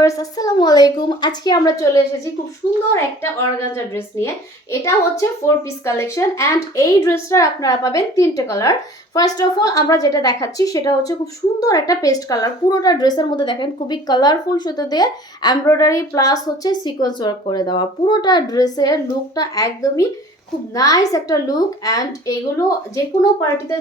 Viewers আসসালামু আলাইকুম। আজকে আমরা চলে এসেছি খুব সুন্দর একটা অর্গানজা ড্রেস নিয়ে। এটা হচ্ছে 4 পিস কালেকশন এন্ড এই ড্রেসটার আপনারা পাবেন তিনটে কালার। ফার্স্ট অফ অল আমরা যেটা দেখাচ্ছি সেটা হচ্ছে খুব সুন্দর একটা পেস্ট কালার। পুরোটা ড্রেসের মধ্যে দেখেন খুবই কালারফুল সুতো দিয়ে এমব্রয়ডারি প্লাস হচ্ছে সিকোয়েন্স ওয়ার্ক করে দেওয়া। পুরোটা ড্রেসের লুকটা একদমই খুব নাইস একটা লুক এন্ড এগুলো যে কোনো পার্টিতে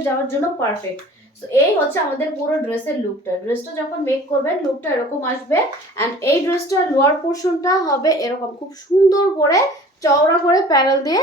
যাওয়ার জন্য পারফেক্ট। সো এই হচ্ছে আমাদের পুরো ড্রেসের লুকটা। ড্রেসটা যখন মেক করবেন লুকটা এরকম আসবে এন্ড এই ড্রেসটার লোয়ার পোর্শনটা হবে এরকম খুব সুন্দর করে চওড়া করে প্যানেল দিয়ে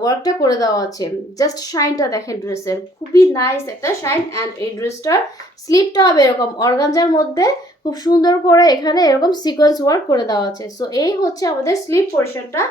ওয়ার্কটা করে দেওয়া আছে। জাস্ট শাইনটা দেখেন ড্রেসের, খুবই নাইস একটা শাইন। এন্ড এই ড্রেসটার স্লিপটা হবে এরকম অর্গানজার মধ্যে খুব সুন্দর করে এখানে এরকম সিকোয়েন্স ওয়ার্ক করে দেওয়া আছে। সো এই হচ্ছে আমাদের স্লিপ পোর্শনটা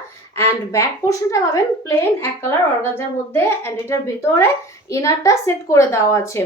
এন্ড ব্যাক পোর্শনটা পাবেন প্লেন এক কালার অর্গানজার মধ্যে এন্ড এটার ভিতরে ইনারটা সেট করে দেওয়া আছে।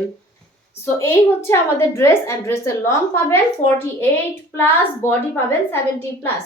সো এই হচ্ছে আমাদের ড্রেস এন্ড ড্রেসের লং পাবেন 48 প্লাস, বডি পাবেন 70 প্লাস।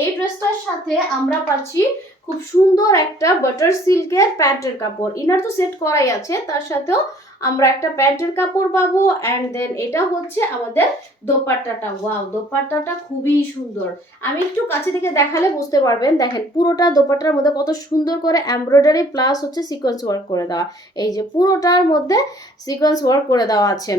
এই ড্রেসটার সাথে আমরা পাচ্ছি খুব সুন্দর একটা বাটার সিল্কের প্যান্টের কাপড়। ইনার তো সেট করাই আছে, তার সাথেও আমরা একটা প্যান্টের কাপড় পাবো এন্ড দেন এটা হচ্ছে আমাদের দোপাট্টাটা। ওয়াও, দোপাট্টাটা খুবই সুন্দর। আমি একটু কাছে থেকে দেখালে বুঝতে পারবেন। দেখেন পুরোটা দোপাট্টার মধ্যে কত সুন্দর করে এমব্রয়ডারি প্লাস হচ্ছে সিকোয়েন্স ওয়ার্ক করে দেওয়া। এই যে পুরোটার মধ্যে সিকোয়েন্স ওয়ার্ক করে দেওয়া আছে।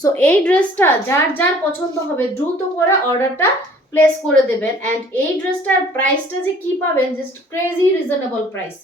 সো এই ড্রেসটা যার যার পছন্দ হবে দ্রুত করে অর্ডারটা প্লেস করে দেবেন এন্ড এই ড্রেসটার প্রাইসটা যে কি পাবেন, just crazy reasonable price.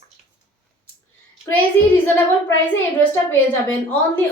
Crazy reasonable প্রাইসে এই ড্রেসটা পেয়ে যাবেন অনলি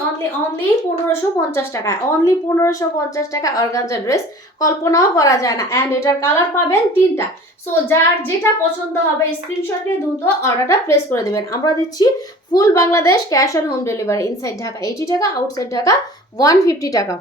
1550 টাকা। অনলি 1550 টাকা অর্গানজা ড্রেস, কল্পনাও করা যায় না। এন্ড এটার কালার পাবেন তিনটা। সো যার যেটা পছন্দ হবে স্ক্রিনশট নিয়ে দ্রুত অর্ডারটা প্লেস করে দেবেন। আমরা দিচ্ছি full Bangladesh cash on home delivery. Inside Dhaka 80 টাকা, আউটসাইড ঢাকা 150 টাকা।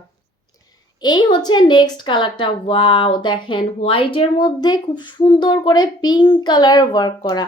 এই হচ্ছে নেক্সট কালারটা। ওয়াও, দেখেন হোয়াইটের মধ্যে খুব সুন্দর করে পিঙ্ক কালার ওয়ার্ক করা।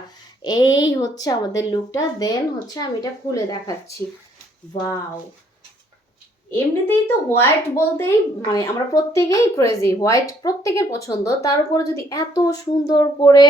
এই হচ্ছে আমাদের লুকটা। দেন হচ্ছে আমি এটা খুলে দেখাচ্ছি। ওয়াও, এমনিতেই তো হোয়াইট বলতেই মানে আমরা প্রত্যেকেই ক্রেজি, হোয়াইট প্রত্যেকের পছন্দ। তার উপরে যদি এত সুন্দর করে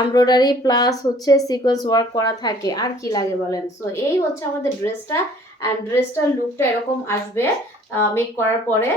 এমব্রয়ডারি প্লাস হচ্ছে সিকোয়েন্স ওয়ার্ক করা থাকে আর কি লাগে বলেন। সো এই হচ্ছে আমাদের ড্রেসটা অ্যান্ড ড্রেসটার লুকটা এরকম আসবে মেক করার পরে।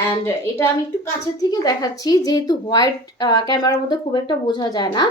অ্যান্ড এটা আমি একটু কাছের থেকে দেখাচ্ছি যেহেতু হোয়াইট ক্যামেরার মধ্যে খুব একটা বোঝা যায় না।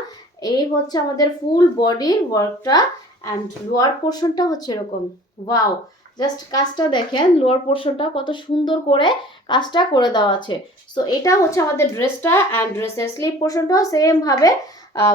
এই হচ্ছে আমাদের ফুল বডির ওয়ার্কটা অ্যান্ড লোয়ার পোর্শনটা হচ্ছে এরকম। ওয়াও, জাস্ট কাজটা দেখেন, লোয়ার পোর্শনটা কত সুন্দর করে কাজটা করে দেওয়া আছে। সো এটা হচ্ছে আমাদের ড্রেসটা অ্যান্ড ড্রেসের স্লিপ পোর্শনটাও সেম ভাবে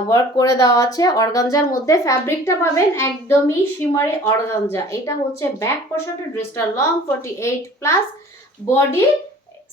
ওয়ার্ক করে দেওয়া আছে অর্গানজার মধ্যে। ফ্যাব্রিকটা পাবেন একদমই শিমারি অর্গানজা। এটা হচ্ছে ব্যাক পোর্শনটা। ড্রেসটা long 48 plus, body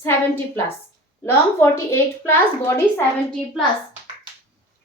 70 plus. Long 48 plus, body 70 plus.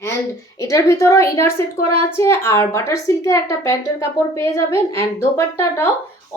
And এটার ভিতরেও ইনার সেট করা আছে আর বাটার সিল্কের একটা প্যান্টের কাপড় পেয়ে যাবেন। অ্যান্ড দোপাট্টাটাও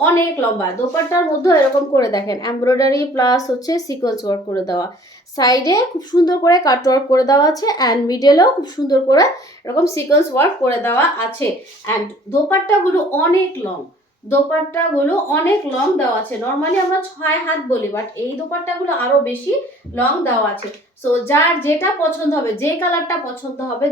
অনেক লম্বা। দোপাট্টার মধ্যে এরকম করে দেখেন এমব্রয়ডারি প্লাস হচ্ছে সিকোয়েন্স ওয়ার্ক করে দেওয়া। সাইডে খুব সুন্দর করে কাট ওয়ার্ক করে দেওয়া আছে অ্যান্ড মিডলেও খুব সুন্দর করে এরকম সিকোয়েন্স ওয়ার্ক করে দেওয়া আছে। অ্যান্ড দোপাট্টাগুলো অনেক লং। দোপাট্টাগুলো অনেক লং দেওয়া আছে। নর্মালি আমরা 6 হাত বলি, বাট এই দোপাট্টাগুলো আরো বেশি লং দেওয়া আছে। সো যার যেটা পছন্দ হবে, যে কালারটা পছন্দ হবে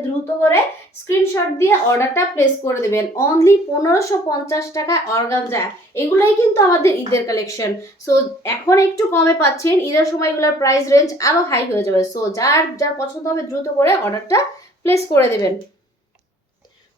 দ্রুত করে স্ক্রিনশট দিয়ে অর্ডারটা প্লেস করে দেবেন। অনলি 1550 টাকা অর্গানজা। এগুলাই কিন্তু আমাদের ঈদের কালেকশন। সো এখন একটু কমে পাচ্ছেন, ঈদের সময় এগুলোর প্রাইস রেঞ্জ আরো হাই হয়ে যাবে। সো যার যার পছন্দ হবে দ্রুত করে অর্ডারটা প্লেস করে দেবেন।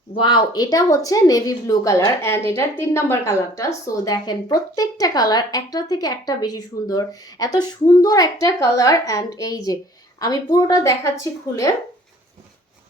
ওয়াও, এটা হচ্ছে নেভি ব্লু কালার অ্যান্ড এটার 3 নাম্বার কালারটা। সো দেখেন প্রত্যেকটা কালার একটা থেকে একটা বেশি সুন্দর। এত সুন্দর একটা কালার অ্যান্ড এই যে আমি পুরোটা দেখাচ্ছি খুলে।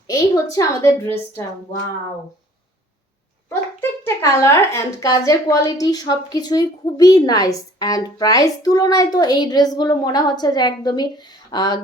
এই হচ্ছে আমাদের ড্রেসটা। ওয়াও, প্রত্যেকটা কালার অ্যান্ড কাজের কোয়ালিটি সব কিছুই খুবই নাইস অ্যান্ড প্রাইস তুলনায় তো এই ড্রেসগুলো মনে হচ্ছে যে একদমই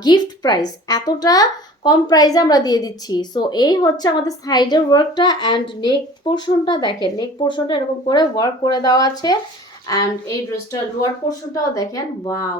গিফট প্রাইস। এতটা কম প্রাইসে আমরা দিয়ে দিচ্ছি। সো এই হচ্ছে আমাদের সাইডের ওয়ার্কটা অ্যান্ড নেক পোর্শনটা দেখেন। নেক পোর্শনটা এরকম করে ওয়ার্ক করে দেওয়া আছে অ্যান্ড এই ড্রেসটার লোয়ার পোর্শনটাও দেখেন। ওয়াও,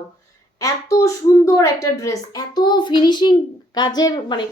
এত সুন্দর একটা ড্রেস, এত ফিনিশিং কাজের মানে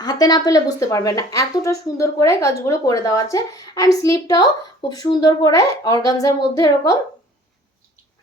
হাতে না পেলে বুঝতে পারবেন না, এতটা সুন্দর করে কাজগুলো করে দেওয়া আছে। অ্যান্ড স্লিপটাও খুব সুন্দর করে অর্গানজার মধ্যে এরকম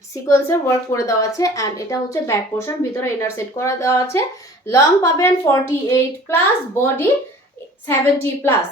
সিকোয়েন্সের ওয়ার্ক করে দেওয়া আছে। অ্যান্ড এটা হচ্ছে ব্যাক পোর্শন, ভিতরে ইনার সেট করা দেওয়া আছে। লং পাবেন 48 প্লাস, বডি 70 প্লাস।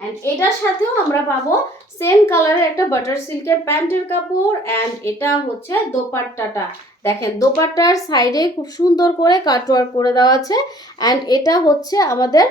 অ্যান্ড এটার সাথেও আমরা পাবো সেম কালারের একটা বাটার সিল্কের প্যান্টের কাপড় অ্যান্ড এটা হচ্ছে দোপাট্টাটা। দেখেন দোপাট্টার সাইডে খুব সুন্দর করে কাটওয়ার্ক করে দেওয়া আছে অ্যান্ড এটা হচ্ছে আমাদের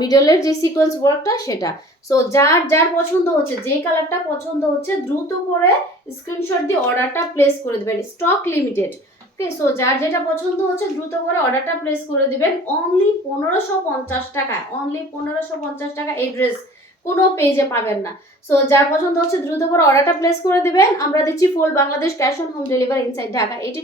মিডলের যে সিকোয়েন্স ওয়ার্কটা সেটা। সো যার যার পছন্দ হচ্ছে, যেই কালারটা পছন্দ হচ্ছে দ্রুত করে স্ক্রিনশট দিয়ে অর্ডারটা প্লেস করে দেবেন, স্টক লিমিটেড। ওকে, সো যার যেটা পছন্দ হচ্ছে দ্রুত করে অর্ডারটা প্লেস করে দিবেন। অনলি 1550 টাকায়, অনলি 1550 টাকা এই ড্রেস কোনো পেজে পাবেন না। সো যার পছন্দ হচ্ছে দ্রুত করে অর্ডারটা প্লেস করে দিবেন। আমরা দিচ্ছি full Bangladesh cash on home delivery inside Dhaka 80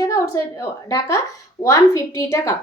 টাকা, আউটসাইড ঢাকা 150 টাকা।